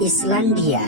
Islandia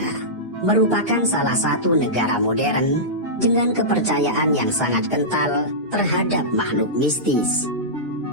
merupakan salah satu negara modern dengan kepercayaan yang sangat kental terhadap makhluk mistis,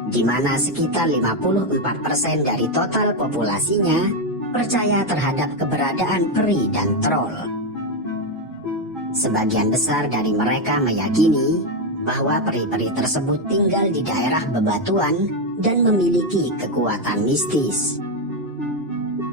di mana sekitar 54% dari total populasinya percaya terhadap keberadaan peri dan troll. Sebagian besar dari mereka meyakini bahwa peri-peri tersebut tinggal di daerah bebatuan dan memiliki kekuatan mistis.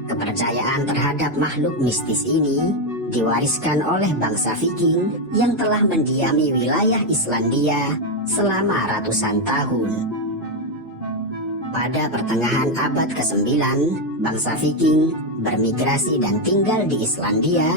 Kepercayaan terhadap makhluk mistis ini diwariskan oleh bangsa Viking yang telah mendiami wilayah Islandia selama ratusan tahun. Pada pertengahan abad ke-9, bangsa Viking bermigrasi dan tinggal di Islandia,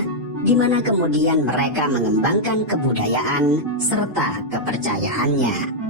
di mana kemudian mereka mengembangkan kebudayaan serta kepercayaannya.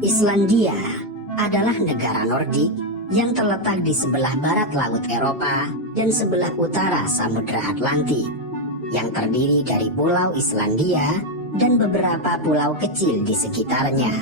Islandia adalah negara Nordik yang terletak di sebelah barat Laut Eropa dan sebelah utara Samudra Atlantik, yang terdiri dari Pulau Islandia dan beberapa pulau kecil di sekitarnya.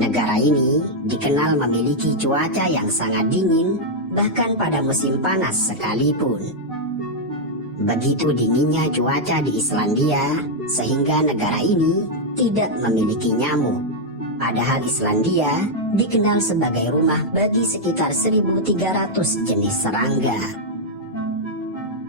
Negara ini dikenal memiliki cuaca yang sangat dingin, bahkan pada musim panas sekalipun. Begitu dinginnya cuaca di Islandia, sehingga negara ini tidak memiliki nyamuk. Padahal Islandia dikenal sebagai rumah bagi sekitar 1.300 jenis serangga.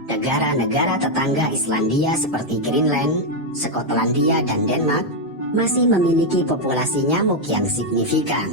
Negara-negara tetangga Islandia seperti Greenland, Skotlandia, dan Denmark masih memiliki populasi nyamuk yang signifikan.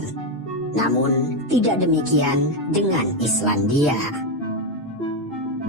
Namun, tidak demikian dengan Islandia.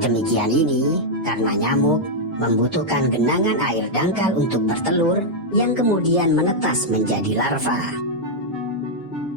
Demikian ini karena nyamuk membutuhkan genangan air dangkal untuk bertelur yang kemudian menetas menjadi larva.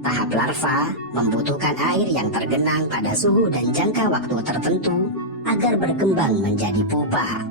Tahap larva membutuhkan air yang tergenang pada suhu dan jangka waktu tertentu agar berkembang menjadi pupa.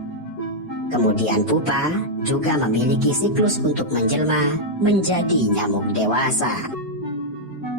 Kemudian pupa juga memiliki siklus untuk menjelma menjadi nyamuk dewasa.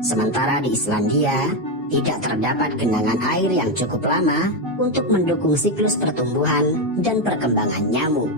Sementara di Islandia tidak terdapat genangan air yang cukup lama untuk mendukung siklus pertumbuhan dan perkembangan nyamuk,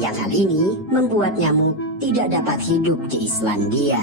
yang hal ini membuat nyamuk tidak dapat hidup di Islandia.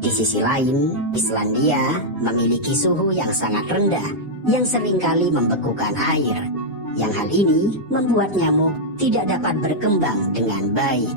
Di sisi lain, Islandia memiliki suhu yang sangat rendah yang seringkali membekukan air, yang hal ini membuat nyamuk tidak dapat berkembang dengan baik.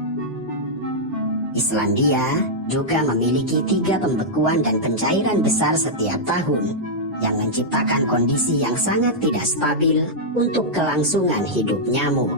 Islandia juga memiliki 3 pembekuan dan pencairan besar setiap tahun yang menciptakan kondisi yang sangat tidak stabil untuk kelangsungan hidup nyamuk.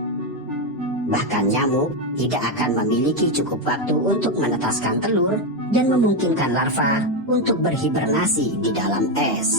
Bahkan nyamuk tidak akan memiliki cukup waktu untuk menetaskan telur dan memungkinkan larva untuk berhibernasi di dalam es.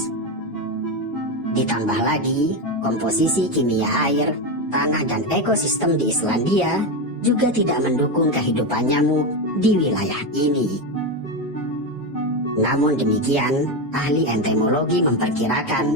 Ditambah lagi, komposisi kimia air, tanah, dan ekosistem di Islandia juga tidak mendukung kehidupan nyamuk di wilayah ini. Namun demikian, ahli entomologi memperkirakan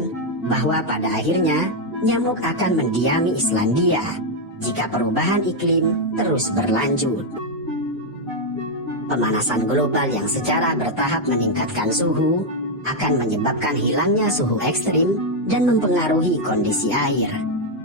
bahwa pada akhirnya nyamuk akan mendiami Islandia jika perubahan iklim terus berlanjut. Pemanasan global yang secara bertahap meningkatkan suhu akan menyebabkan hilangnya suhu ekstrim dan mempengaruhi kondisi air,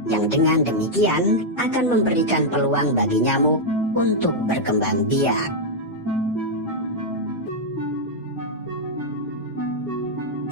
yang dengan demikian akan memberikan peluang bagi nyamuk untuk berkembang biak.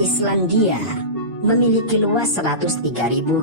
Islandia memiliki luas 103.000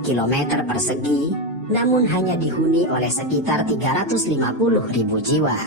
km persegi, namun hanya dihuni oleh sekitar 350.000 jiwa.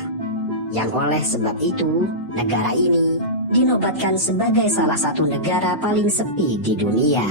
Yang oleh sebab itu, negara ini dinobatkan sebagai salah satu negara paling sepi di dunia.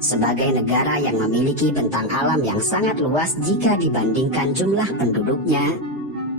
Sebagai negara yang memiliki bentang alam yang sangat luas jika dibandingkan jumlah penduduknya,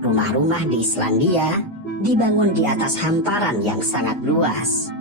rumah-rumah di Islandia dibangun di atas hamparan yang sangat luas.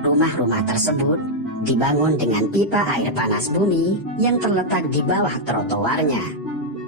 Rumah-rumah tersebut dibangun dengan pipa air panas bumi yang terletak di bawah trotoarnya,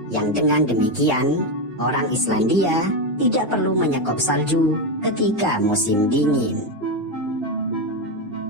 yang dengan demikian orang Islandia tidak perlu menyekop salju ketika musim dingin.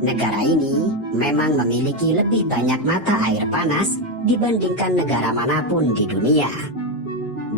Negara ini memang memiliki lebih banyak mata air panas dibandingkan negara manapun di dunia.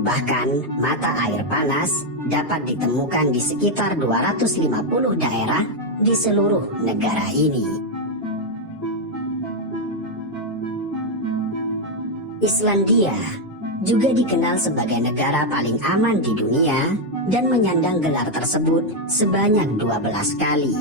Bahkan mata air panas dapat ditemukan di sekitar 250 daerah di seluruh negara ini. Islandia juga dikenal sebagai negara paling aman di dunia dan menyandang gelar tersebut sebanyak 12 kali.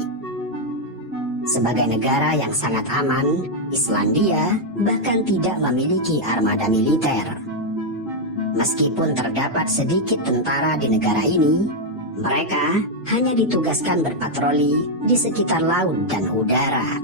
Sebagai negara yang sangat aman, Islandia bahkan tidak memiliki armada militer. Meskipun terdapat sedikit tentara di negara ini, mereka hanya ditugaskan berpatroli di sekitar laut dan udara.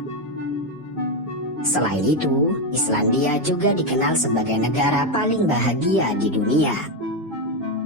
Selain itu, Islandia juga dikenal sebagai negara paling bahagia di dunia.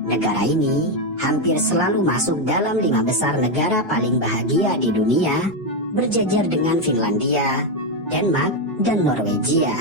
Negara ini hampir selalu masuk dalam 5 besar negara paling bahagia di dunia, berjajar dengan Finlandia, Denmark, dan Norwegia.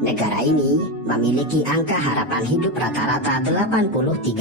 Negara ini memiliki angka harapan hidup rata-rata 83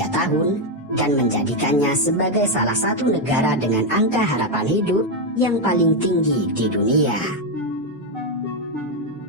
tahun dan menjadikannya sebagai salah satu negara dengan angka harapan hidup yang paling tinggi di dunia.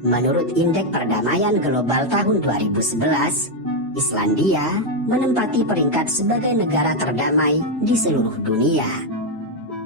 Menurut Indeks Perdamaian Global tahun 2011, Islandia menempati peringkat sebagai negara terdamai di seluruh dunia.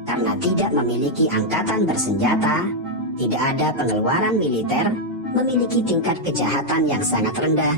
Karena tidak memiliki angkatan bersenjata, tidak ada pengeluaran militer, memiliki tingkat kejahatan yang sangat rendah,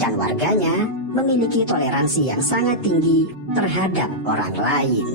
dan warganya memiliki toleransi yang sangat tinggi terhadap orang lain.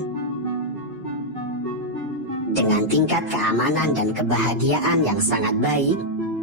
Dengan tingkat keamanan dan kebahagiaan yang sangat baik,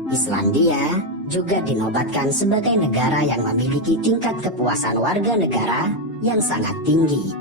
Islandia juga dinobatkan sebagai negara yang memiliki tingkat kepuasan warga negara yang sangat tinggi.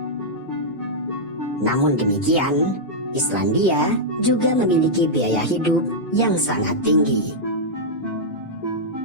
Namun demikian, Islandia juga memiliki biaya hidup yang sangat tinggi.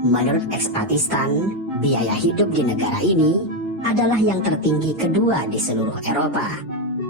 Menurut Expatistan, biaya hidup di negara ini adalah yang tertinggi kedua di seluruh Eropa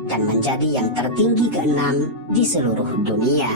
dan menjadi yang tertinggi keenam di seluruh dunia.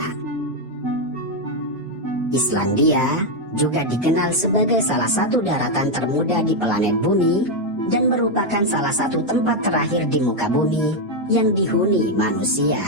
Islandia juga dikenal sebagai salah satu daratan termuda di planet bumi dan merupakan salah satu tempat terakhir di muka bumi yang dihuni manusia.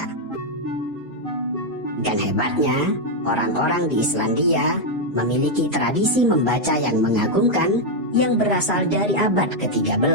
Dan hebatnya, orang-orang di Islandia memiliki tradisi membaca yang mengagumkan yang berasal dari abad ke-13,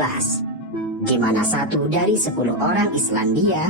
di mana 1 dari 10 orang Islandia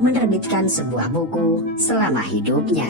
menerbitkan sebuah buku selama hidupnya.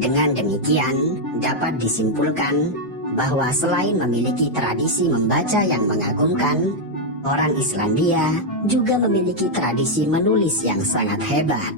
Dengan demikian, dapat disimpulkan bahwa selain memiliki tradisi membaca yang mengagumkan, orang Islandia juga memiliki tradisi menulis yang sangat hebat.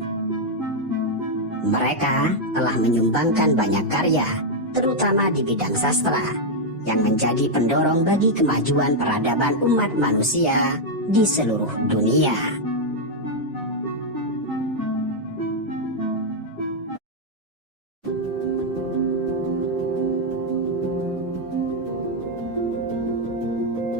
Mereka telah menyumbangkan banyak karya, terutama di bidang sastra, yang menjadi pendorong bagi kemajuan peradaban umat manusia di seluruh dunia.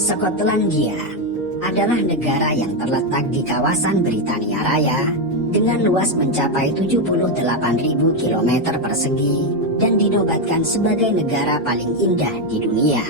Skotlandia adalah negara yang terletak di kawasan Britania Raya dengan luas mencapai 78.000 km persegi dan dinobatkan sebagai negara paling indah di dunia.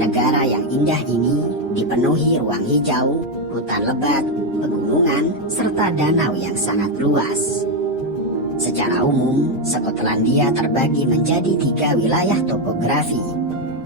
Negara yang indah ini dipenuhi ruang hijau, hutan lebat, pegunungan, serta danau yang sangat luas. Secara umum, Skotlandia terbagi menjadi 3 wilayah topografi,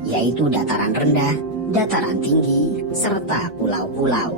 yaitu dataran rendah, dataran tinggi, serta pulau-pulau.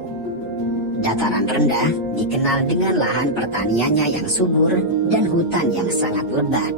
Dataran rendah dikenal dengan lahan pertaniannya yang subur dan hutan yang sangat lebat.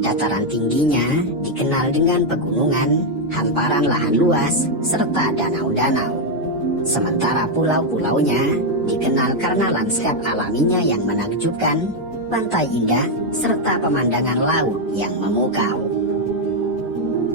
Dataran tingginya dikenal dengan pegunungan, hamparan lahan luas, serta danau-danau. Sementara pulau-pulaunya dikenal karena lanskap alaminya yang menakjubkan, pantai indah, serta pemandangan laut yang memukau.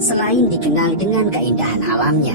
Selain dikenal dengan keindahan alamnya,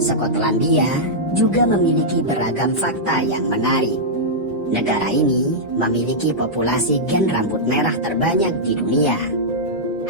Skotlandia juga memiliki beragam fakta yang menarik. Negara ini memiliki populasi gen rambut merah terbanyak di dunia.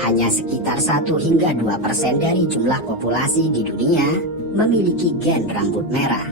Hanya sekitar 1 hingga 2% dari jumlah populasi di dunia memiliki gen rambut merah.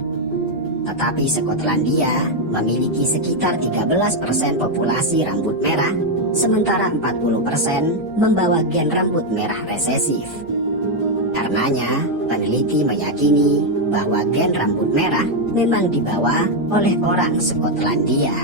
Tetapi Skotlandia memiliki sekitar 13% populasi rambut merah, sementara 40% membawa gen rambut merah resesif. Karenanya, peneliti meyakini bahwa gen rambut merah memang dibawa oleh orang Skotlandia.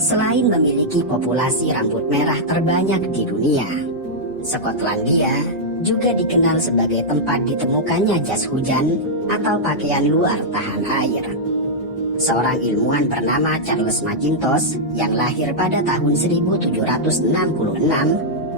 Selain memiliki populasi rambut merah terbanyak di dunia, Skotlandia juga dikenal sebagai tempat ditemukannya jas hujan atau pakaian luar tahan air. Seorang ilmuwan bernama Charles Mackintosh yang lahir pada tahun 1766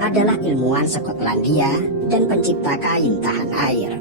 adalah ilmuwan Skotlandia dan pencipta kain tahan air,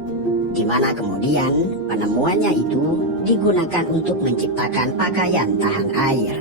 di mana kemudian penemuannya itu digunakan untuk menciptakan pakaian tahan air.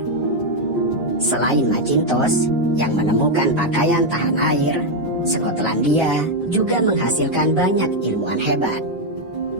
Selain Macintosh yang menemukan pakaian tahan air, Skotlandia juga menghasilkan banyak ilmuwan hebat.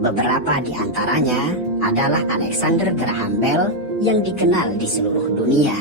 Beberapa di antaranya adalah Alexander Graham Bell yang dikenal di seluruh dunia.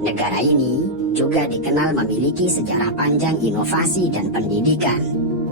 Negara ini juga dikenal memiliki sejarah panjang inovasi dan pendidikan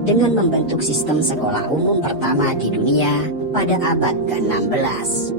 dengan membentuk sistem sekolah umum pertama di dunia pada abad ke-16.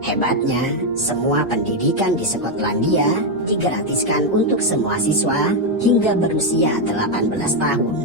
Hebatnya, semua pendidikan di Skotlandia digratiskan untuk semua siswa hingga berusia 18 tahun,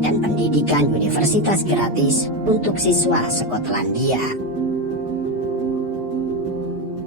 dan pendidikan universitas gratis untuk siswa Skotlandia.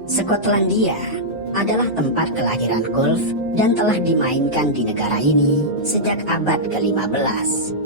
Skotlandia adalah tempat kelahiran golf dan telah dimainkan di negara ini sejak abad ke-15.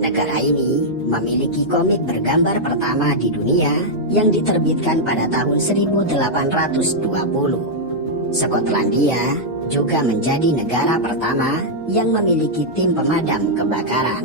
Negara ini memiliki komik bergambar pertama di dunia yang diterbitkan pada tahun 1820. Skotlandia juga menjadi negara pertama yang memiliki tim pemadam kebakaran.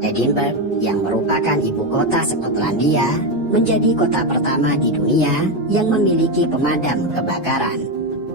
Edinburgh, yang merupakan ibu kota Skotlandia, menjadi kota pertama di dunia yang memiliki pemadam kebakaran,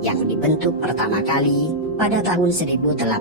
yang dibentuk pertama kali pada tahun 1824.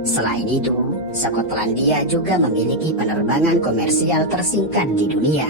Selain itu, Skotlandia juga memiliki penerbangan komersial tersingkat di dunia.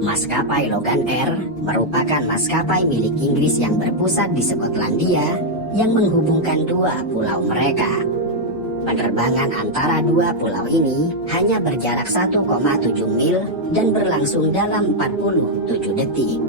Maskapai Logan Air merupakan maskapai milik Inggris yang berpusat di Skotlandia yang menghubungkan dua pulau mereka. Penerbangan antara dua pulau ini hanya berjarak 1,7 mil dan berlangsung dalam 47 detik.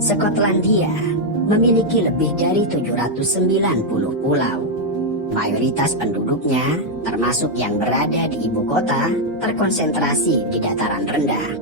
Skotlandia memiliki lebih dari 790 pulau. Mayoritas penduduknya, termasuk yang berada di ibu kota, terkonsentrasi di dataran rendah.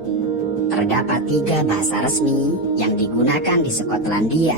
Terdapat 3 bahasa resmi yang digunakan di Skotlandia,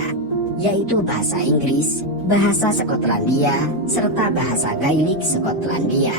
yaitu bahasa Inggris, bahasa Skotlandia, serta bahasa Gaelik Skotlandia.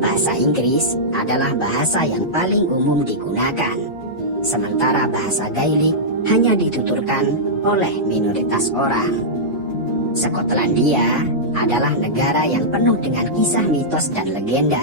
Bahasa Inggris adalah bahasa yang paling umum digunakan, sementara bahasa Gaelik hanya dituturkan oleh minoritas orang. Skotlandia adalah negara yang penuh dengan kisah mitos dan legenda.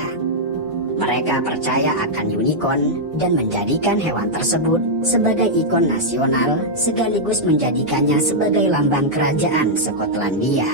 Mereka percaya akan unicorn dan menjadikan hewan tersebut sebagai ikon nasional sekaligus menjadikannya sebagai lambang kerajaan Skotlandia.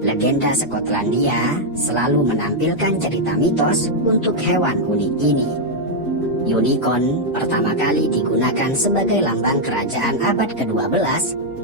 Legenda Skotlandia selalu menampilkan cerita mitos untuk hewan unik ini. Unicorn pertama kali digunakan sebagai lambang kerajaan abad ke-12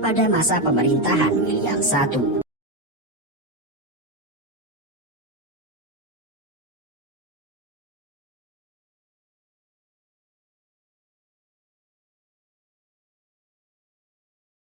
pada masa pemerintahan William I.